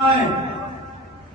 है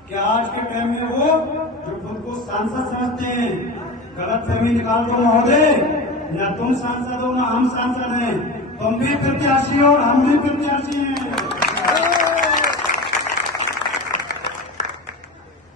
कि आज के टाइम में वो जो खुद को सांसद समझते हैं, गलत फहमी निकाल दो महोदय, न तुम सांसद हो न हम सांसद हैं, तुम भी प्रत्याशी हो और हम भी प्रत्याशी हैं।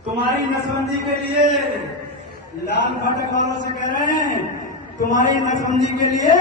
तुम्हारी नसबंदी के लिए लाल फाटक वालों से कह रहे हैं, तुम्हारी नसबंदी के लिए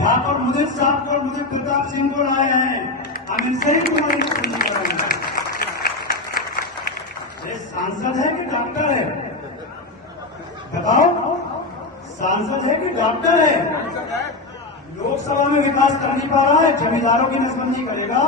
ठाकुर मुदित साहब को, मुदित प्रताप सिंह को लाए हैं, हम इनसे ही तुम्हारी नसबंदी कर रहे हैं। सांसद है कि डॉक्टर है? बताओ, सांसद है कि डॉक्टर है? लोकसभा में विकास कर नहीं पा रहा है, जमींदारों की नसबंदी करेगा।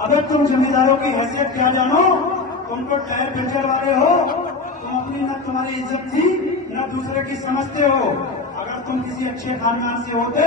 अगर तुम जमींदारों की हैसियत क्या जानो, तुम तो टायर पंचर वाले हो, तुम अपनी न तुम्हारी इज्जत थी न दूसरे की समझते हो। अगर तुम किसी अच्छे खानदान से होते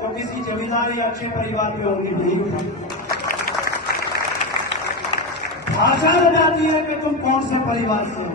तो किसी जमींदार या अच्छे परिवार में होंगे नहीं। भाषा बताती है कि तुम कौन से परिवार से हो।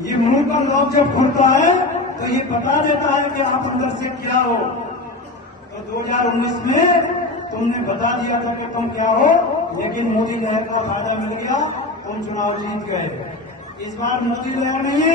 ये मुंह का लोग जब खुलता है तो ये बता देता है कि आप अंदर से क्या हो। तो 2019 में तुमने बता दिया था कि तुम क्या हो, लेकिन मोदी लहर का फायदा मिल गया, तुम चुनाव जीत गए। इस बार मोदी लहर नहीं है,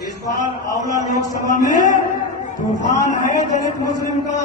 इस बार आंवला लोकसभा में तूफान है दलित मुस्लिम का।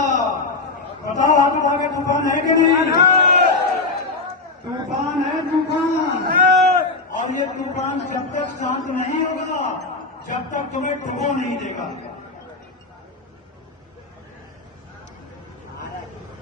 बताओ, हाथ उठा के तूफान है कि नहीं? तूफान है, तूफान। और ये तूफान जब तक शांत नहीं होगा, जब तक तुम्हें डुबो नहीं देगा।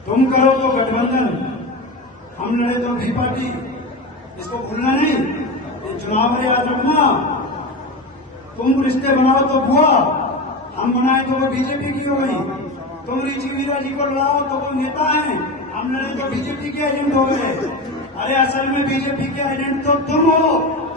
तुम करो तो गठबंधन, हम लड़े तो भी पार्टी, इसको भूलना नहीं। ये चुनाव में याद रखना। तुम रिश्ते बनाओ तो बुआ, हम बनाए तो वो बीजेपी की हो गई। तुम ऋषि वीरा जी को लड़ाओ तो वो नेता है, हम लड़े तो बीजेपी के एजेंट हो गए। अरे असल में बीजेपी के एजेंट तो तुम हो।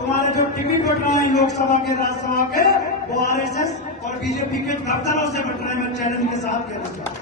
तुम्हारे जो टिकट बट रहे हैं लोकसभा के, राज्यसभा के, वो आरएसएस और बीजेपी के दफ्तरों से बट रहे हैं। मैं चैलेंज के साथ कहना चाहता हूं,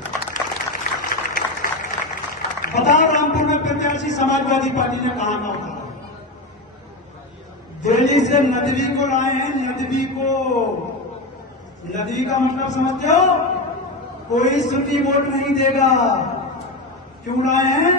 बताओ रामपुर में प्रत्याशी समाजवादी पार्टी ने कहा था उठा? दिल्ली से नदवी को लाए हैं, नदवी को। नदवी का मतलब समझते हो? कोई सुप्रीम वोट नहीं देगा। क्यों लाए हैं?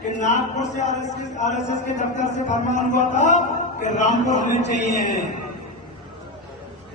कि नागपुर से आरएसएस के दफ्तर से फरमान हुआ था कि रामपुर होने चाहिए।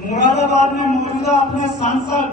मुरादाबाद में मौजूदा अपने सांसद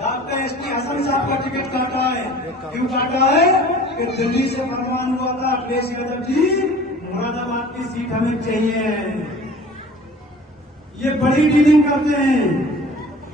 डॉक्टर एसटी हसन साहब का टिकट काटा है। क्यों काटा है? कि दिल्ली से फरमान हुआ था, अखिलेश यादव जी मुरादाबाद की सीट हमें चाहिए। ये बड़ी डीलिंग करते हैं,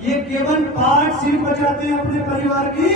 ये केवल 5 सीट बचाते हैं अपने परिवार की,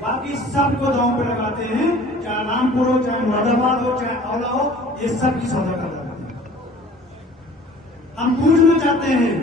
बाकी सबको दांव पे लगाते हैं। चाहे रामपुर हो, चाहे मुरादाबाद हो, चाहे आंवला हो, ये सब की सौदा करते हैं। हम पूछना चाहते हैं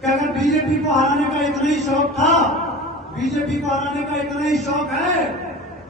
कि अगर बीजेपी को हराने का इतना ही शौक था, बीजेपी को हराने का इतना ही शौक है,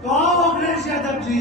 तो आओ अखिलेश यादव जी,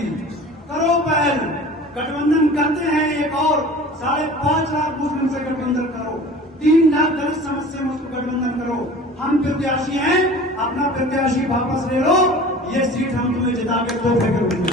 करो पहल, गठबंधन करते हैं। एक और 5.5 लाख मुस्लिम से गठबंधन करो, 3 लाख दलित समाज से गठबंधन करो। हम प्रत्याशी हैं, अपना प्रत्याशी वापस ले लो, ये सीट हम तुम्हें जिता के तोहफे करेंगे।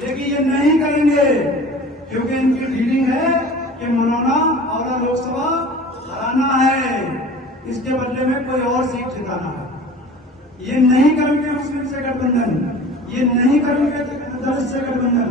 लेकिन ये नहीं करेंगे क्योंकि इनकी डीलिंग है कि मनोना आंवला लोकसभा हराना है, इसके बदले में कोई और सीट जिताना है। ये नहीं करेंगे मुस्लिम से गठबंधन, ये नहीं करेंगे दलित से गठबंधन।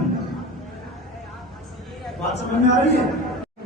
बात समझ में आ रही है?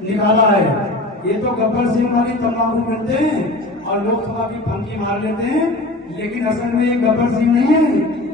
निकाला है। ये तो गब्बर सिंह वाली तंबाकू मिलते हैं और लोकसभा की फंकी मार लेते हैं, लेकिन असल में ये गब्बर सिंह नहीं है,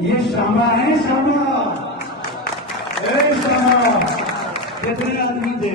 ये शामा है, शामा। शामा कितने आदमी थे,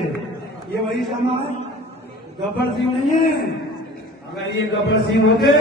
ये वही शामा है, गब्बर सिंह नहीं है। अगर ये गब्बर सिंह होते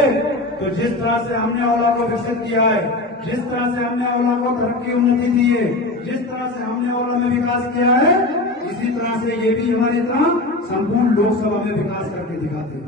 तो जिस तरह से हमने आंवला को विकसित किया है, जिस तरह से हमने आंवला को तरक्की उन्नति दी है, जिस तरह से हमने आंवला में विकास किया है, इसी तरह से ये भी हमारी तरह संपूर्ण लोकसभा में विकास करके दिखाते हैं।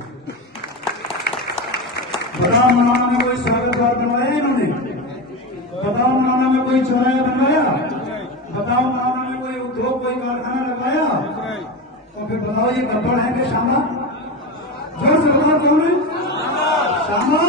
बताओ मनाना में कोई स्वागत द्वार बनवाया इन्होंने? बताओ मनाना में कोई चौराहा बनवाया? बताओ मनाना में कोई उद्योग, कोई कारखाना लगाया? तो फिर बताओ ये गब्बर है कि शामा? जोर से बताओ कौन है? शामा।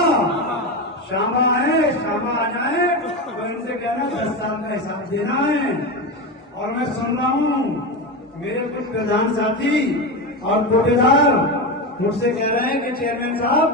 शामा है, शामा आ जाए तो इनसे कहना 10 साल का हिसाब देना है। और मैं सुन रहा हूं मेरे कुछ प्रधान साथी और कोटेदार मुझसे कह रहे हैं कि चेयरमैन साहब,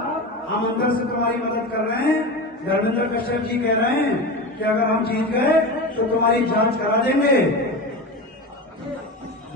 हम अंदर से तुम्हारी मदद कर रहे हैं। धर्मेंद्र कश्यप जी कह रहे हैं कि अगर हम जीत गए तो तुम्हारी जांच करा देंगे।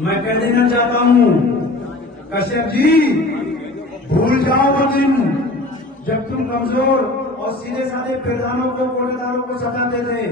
मैं कह देना चाहता हूं कश्यप जी, भूल जाओ वो दिन जब तुम कमजोर और सीधे साधे प्रधानों को, कोटेदारों को सताते थे।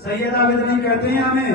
सैयद आबिद अली कहते हैं हमें,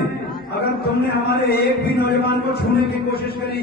अगर तुमने हमारे एक भी नौजवान को छूने की कोशिश करी,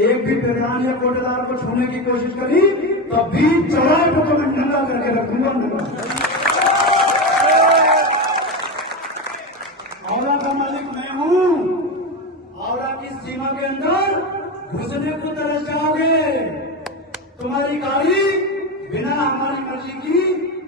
एक भी प्रधान या कोटेदार को छूने की कोशिश करी, तो बीच चौराहे को तुम्हें नंगा करके रखूंगा। औला का मालिक मैं हूं। औला की सीमा के अंदर घुसने को तरस जाओगे। तुम्हारी गाड़ी बिना हमारी मर्जी की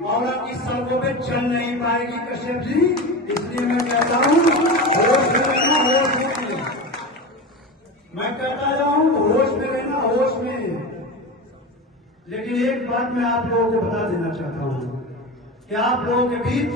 औला की सड़कों पे चल नहीं पाएगी कश्यप जी। इसलिए मैं कहता हूं होश में रहना, होश में। मैं कहता जाऊं होश में रहना, होश में। लेकिन एक बात मैं आप लोगों को बता देना चाहता हूं कि आप लोगों के बीच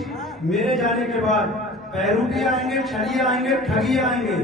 मेरे जाने के बाद पैरू भी आएंगे, छड़िए आएंगे, ठगी आएंगे।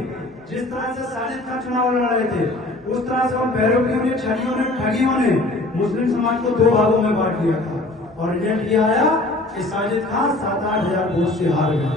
जिस तरह से साजिद खान चुनाव लड़ रहे थे, उस तरह से उन पैरोगियों ने, छड़ियों ने, ठगियों ने मुस्लिम समाज को 2 भागों में बांट दिया था। और रिजल्ट ये आया कि साजिद खान 7-8 हजार वोट से हार गया।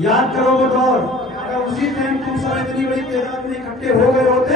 याद करो वो दौर, अगर उसी टाइम तुम सब इतनी बड़ी तादाद में इकट्ठे हो गए होते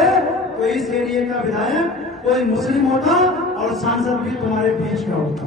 तो इस एरिया का विधायक कोई मुस्लिम होता और सांसद भी तुम्हारे बीच का होता।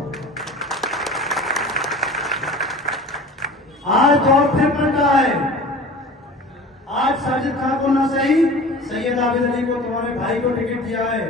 आज दौर फिर पलटा है। आज साजिद खान को ना सही, सैयद आबिद अली को, तुम्हारे भाई को टिकट दिया है।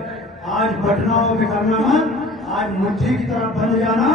आज बटना और बिखरना मत, आज मुट्ठी की तरफ बंध जाना।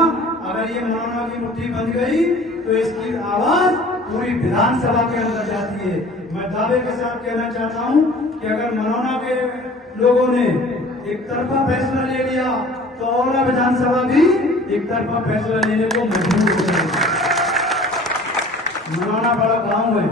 अगर ये मौलाना की मुट्ठी बंध गई तो इसकी आवाज पूरी विधानसभा के अंदर जाती है। मैं दावे के साथ कहना चाहता हूं कि अगर मौलाना के लोगों ने एक तरफा फैसला ले लिया तो औला विधानसभा भी एक तरफा फैसला लेने को मजबूर हो जाएगी। मौलाना बड़ा गांव है,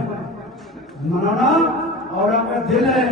मौलाना औला का दिल है,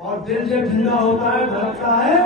और दिल जब जिंदा होता है, धड़कता है,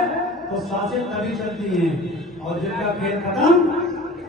तो सांसें तभी चलती हैं। और दिल का खेल खत्म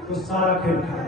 तो सारा खेल खत्म।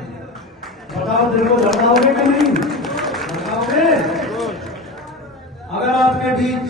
बताओ दिल को धड़काओगे कि नहीं धड़काओगे? अगर आपके बीच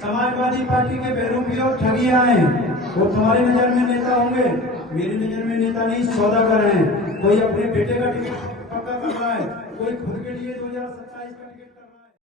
समाजवादी पार्टी के बेरूपी और ठगी आए, वो तुम्हारी नजर में नेता होंगे, मेरी नजर में नेता नहीं, सौदागर हैं। कोई अपने बेटे का टिकट पक्का कर रहा है, कोई खुद के लिए 2017